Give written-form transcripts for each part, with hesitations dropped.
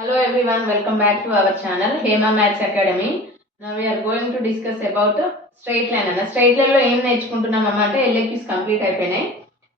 Hello everyone, welcome back to our channel Hema Maths Academy. Now we are going to discuss about straight line. Straight line లో ఏం నేర్చుకుంటున్నాం అంటే LAQs complete అయిపోయినాయి.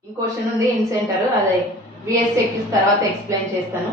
ఈ question ఉంది in centre, అదే VSQs తర్వాత ఎక్స్ప్లెయిన్ చేస్తాను.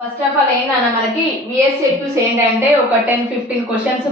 ఫస్ట్ ఆఫ్ ఆల్ ఏంటన్నా మనకి VSQs ఏంటంటే ఒక 10-15 questions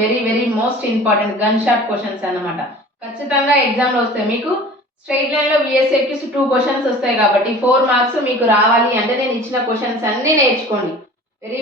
very most important gun shot questions అన్నమాట. ఖచ్చితంగా ఎగ్జామ్ లో వస్తాయి. మీకు స్ట్రైట్ లైన్ లో VSQs 2 క్వశ్చన్స్ వస్తాయి కాబట్టి 4 మార్క్స్ మీకు రావాలి అంటే నేను ఇచ్చిన క్వశ్చన్స్ అన్ని నేర్చుకోండి.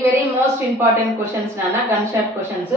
వెరీ మోస్ట్ ఇంపార్టెంట్ క్వశ్చన్స్ నాన్న, గన్ షాట్ క్వశ్చన్స్.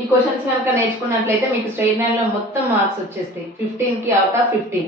ఈ క్వశ్చన్స్ కనుక నేర్చుకున్నట్లయితే మీకు స్ట్రైట్ లైన్ లో మొత్తం మార్క్స్ వచ్చేస్తాయి 15కి అవుట్ ఆఫ్ 15.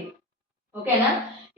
ఓకేనా?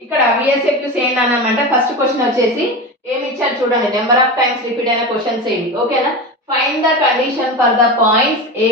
ఇక్కడ VSQs ఏంటన్నామంటే ఫస్ట్ క్వశ్చన్ వచ్చేసి ఏమి ఇచ్చారు చూడండి, నెంబర్ ఆఫ్ టైమ్స్ రిపీట్ అయిన క్వశ్చన్స్ ఏంటి. ఓకేనా? Find the condition for the points A,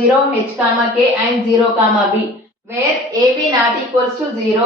0, H, K and 0, B where AB not equals to 0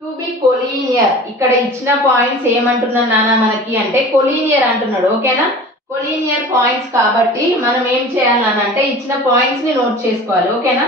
to be collinear. ఇక్కడ ఇచ్చిన పాయింట్స్ ఏమంటున్నా నాన్న మనకి అంటే కొలీనియర్ అంటున్నాడు. ఓకేనా? కొలీనియర్ పాయింట్స్ కాబట్టి మనం ఏం చేయాలి నాన్న అంటే ఇచ్చిన పాయింట్స్ ని నోట్ చేసుకోవాలి. ఓకేనా?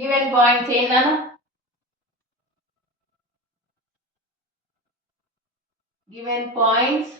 గివెన్ పాయింట్స్ ఏంటన్నా, given points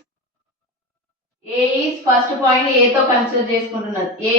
A is first point A తో కన్సిడర్ చేసుకుంటున్నది. A,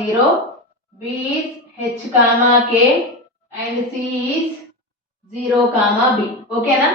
0, B is H, K and C is 0, B. ఓకేనా?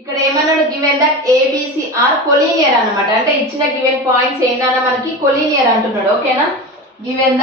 ఇక్కడ ఏమన్నాడు, given that ABC are collinear అన్నమాట. అంటే ఇచ్చిన గివెన్ పాయింట్స్ ఏంటన్నా మనకి కొలీనియర్ అంటున్నాడు. ఓకేనా? Given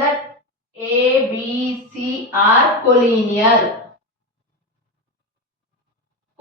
that ABC are collinear.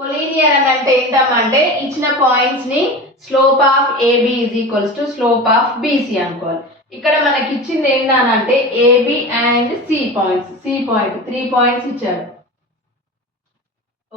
Collinear అని అంటే ఏంటంటే ఇచ్చిన పాయింట్స్ ని slope of AB is equals to slope of BC అనుకోవాలి. ఇక్కడ మనకి ఇచ్చింది ఏంటంటే AB అండ్ C పాయింట్స్, C పాయింట్ 3 పాయింట్స్ ఇచ్చాడు.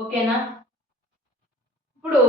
ఓకేనా? ఇప్పుడు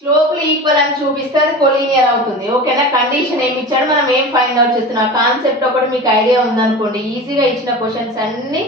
స్లోప్ ఈక్వల్ అని చూపిస్తే అది కొలీనియర్ అవుతుంది. ఓకేనా? కండిషన్ ఏమి ఇచ్చాడు, మనం ఏం ఫైండ్ అవుట్ చేస్తున్నాం, కాన్సెప్ట్ ఒకటి మీకు ఐడియా ఉందనుకోండి, ఈజీగా ఇచ్చిన క్వశ్చన్స్ అన్ని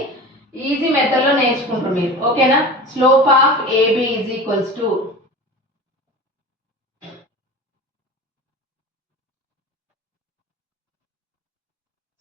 ఈజీ మెథడ్ లో నేర్చుకుంటారు మీరు. ఓకేనా? Slope of AB is equals to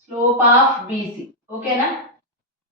slope of BC. ఓకేనా?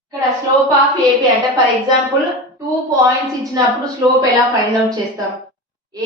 ఇక్కడ స్లోప్ ఆఫ్ AB అంటే ఫర్ ఎగ్జాంపుల్ 2 పాయింట్స్ ఇచ్చినప్పుడు స్లోప్ ఎలా ఫైండ్ అవుట్ చేస్తాం,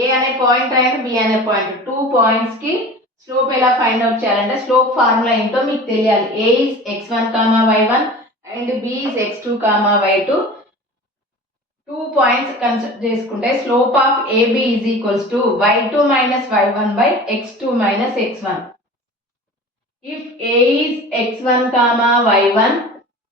A అనే పాయింట్ అండ్ B అనే పాయింట్, 2 పాయింట్స్ కి స్లోప్ ఎలా ఫైండ్ అవుట్ చేయాలంటే స్లోప్ ఫార్ములా ఏంటో మీకు తెలియాలి. A is x1, y1 and B is x2, y2. 2 పాయింట్స్ కన్సిడర్ చేసుకుంటే slope of AB is equals to y2 minus y1 by x2 minus x1. If A is x1, y1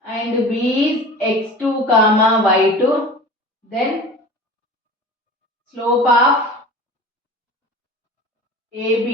and B is x2, y2, then slope of AB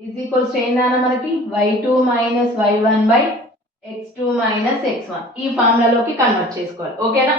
is equals to ఏంటన్నా మనకి y2 minus y1 by x2 minus x1. ఈ ఫార్ములాలోకి convert చేసుకోవాలి. ఓకేనా?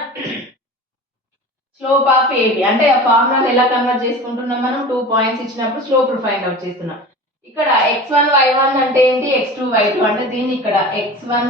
Slope of AB అంటే ఆ ఫార్ములాని ఎలా convert చేసుకుంటున్నాం, మనం 2 పాయింట్స్ ఇచ్చినప్పుడు స్లోప్ ఫైండ్ అవుట్ చేస్తున్నాం. ఇక్కడ x1, y1 అంటే ఏంటి, x2, y2 అంటే దీన్ని ఇక్కడ x1,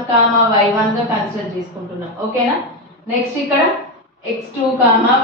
y1 గా కన్సిడర్ చేసుకుంటున్నాం. ఓకేనా? నెక్స్ట్ ఇక్కడ x2,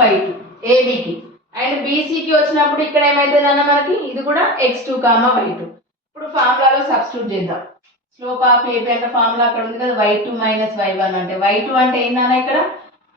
y2 ABకి అండ్ BCకి వచ్చినప్పుడు ఇక్కడ ఏమైతుందన్న మనకి ఇది కూడా x2, y2. ఇప్పుడు ఫార్ములాలో సబ్స్టిట్యూట్ చేద్దాం. స్లోప్ ఆఫ్ AB అంటే ఫార్ములా అక్కడ ఉంది కదా, y2 మైనస్ y1 అంటే y2 అంటే ఏంటన్నా ఇక్కడ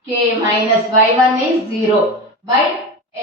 k minus y1 is 0 by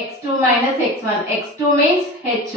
x2 minus x1. x2 means h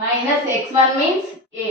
minus x1 means a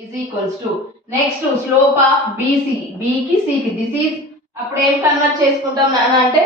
is equals to next slope of BC, B కి C కి this is అప్పుడు ఏం కన్వర్ట్ చేసుకుంటాం అంటే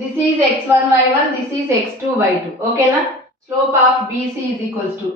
this is x1 y1, this is x2 y2. ఓకేనా? Slope of BC is equals to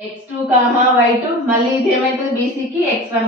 x2, y2 మళ్ళీ ఇది ఏమైతుంది BC కి x1,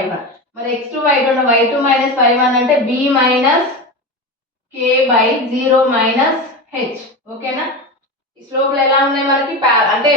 y1. మరి x2 y2 మైనస్ y1 అంటే B minus k by 0 minus h. ఓకేనా? ఈ స్లోప్లు ఎలా ఉన్నాయి మనకి అంటే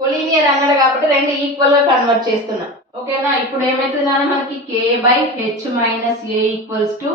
కొలీనియర్ అన్నాడు కాబట్టి రెండు ఈక్వల్ గా కన్వర్ట్ చేస్తున్నా. ఓకేనా? ఇప్పుడు ఏమైతుందన్నా మనకి k by h minus a equals to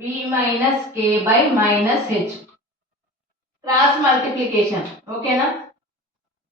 b minus k by minus h. Cross multiplication. ఓకేనా?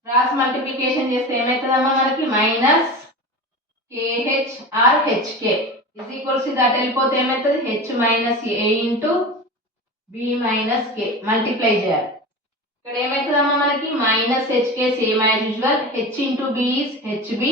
క్రాస్ మల్టిప్లికేషన్ చేస్తే ఏమైతుందమ్మా మనకి minus kh or hk is equals ఇది అటు వెళ్ళిపోతే ఏమైతుంది h minus a into b minus k multiply చేయాలి. ఇక్కడ ఏమైతుందమ్మా మనకి minus hk same as usual, h into b is hb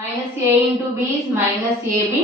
minus a into b is minus ab,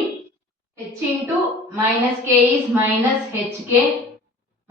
h into minus k is minus hk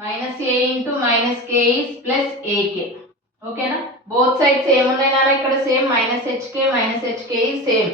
minus A into minus K is plus AK. ఓకేనా? Both sides ఏమున్నాయి నాన్న ఇక్కడ same minus HK is same.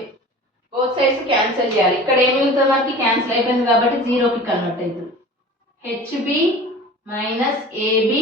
Both sides cancel చేయాలి. ఇక్కడ ఏమి మిగులుతుంది మనకి cancel అయిపోయింది కాబట్టి జీరోకి కన్వర్ట్ అవుతుంది. HB minus AB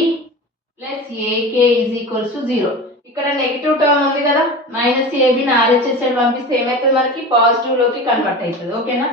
plus AK is equals to 0. ఇక్కడ నెగిటివ్ టర్మ్ ఉంది కదా, మైనస్ ఏబిని ఆర్హెచ్ఎస్ సైడ్ పంపిస్తే ఏమవుతుంది మనకి పాజిటివ్ లోకి కన్వర్ట్ అవుతుంది. ఓకేనా?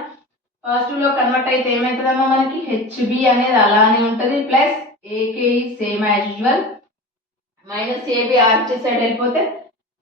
పాజిటివ్ లో కన్వర్ట్ అయితే ఏమవుతుందమ్మా మనకి హెచ్బి అనేది అలానే ఉంటుంది plus AK is same as usual. Minus AB RHS side వెళ్ళిపోతే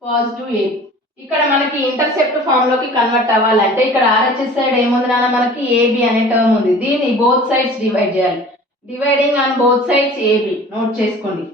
పాజిటివ్ ఏబి. ఇక్కడ మనకి ఇంటర్సెప్ట్ ఫామ్ లోకి కన్వర్ట్ అవ్వాలంటే ఇక్కడ ఆర్హెచ్ఎస్ సైడ్ ఏముంది నాన్న మనకి ఏబి అనే టర్మ్ ఉంది. దీన్ని బోత్ సైడ్స్ డివైడ్ చేయాలి. Dividing on both sides AB note చేసుకోండి.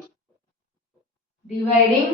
Dividing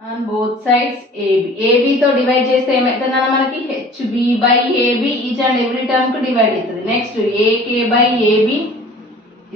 on both sides AB. ఏబితో డివైడ్ చేస్తే ఏమవుతుందన్న మనకి HB by AB each and every term కు డివైడ్ అవుతుంది. Next AK by AB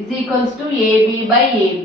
is equals to AB by AB.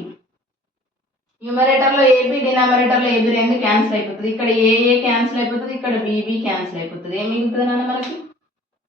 Numerator లో AB, denominator లో AB రెండు క్యాన్సిల్ అయిపోతుంది. ఇక్కడ ఏఏ క్యాన్సిల్ అయిపోతుంది, ఇక్కడ బీబీ క్యాన్సిల్ అయిపోతుంది. ఏం మిగులుతుంది అన్న మనకి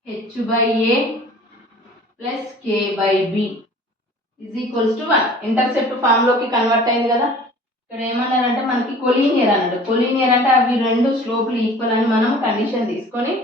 H by A plus K by B is equals to 1. Intercept form లోకి కన్వర్ట్ అయింది కదా. ఇక్కడ ఏమన్నారంటే మనకి కొలీనియర్ అన్నాడు. కొలీనియర్ అంటే అవి రెండు స్లోపులు ఈక్వల్ అని మనం కండిషన్ తీసుకొని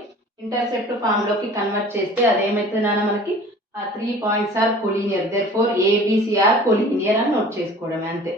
ఇంటర్సెప్ట్ ఫామ్ లోకి కన్వర్ట్ చేస్తే అదేమవుతుంది నాన్న మనకి ఆ 3 పాయింట్స్ are collinear. Therefore ABC are collinear అని నోట్ చేసుకోవడం అంతే.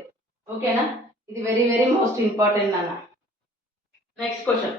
ఓకేనా? ఇది వెరీ వెరీ మోస్ట్ ఇంపార్టెంట్ నాన్న. Next question.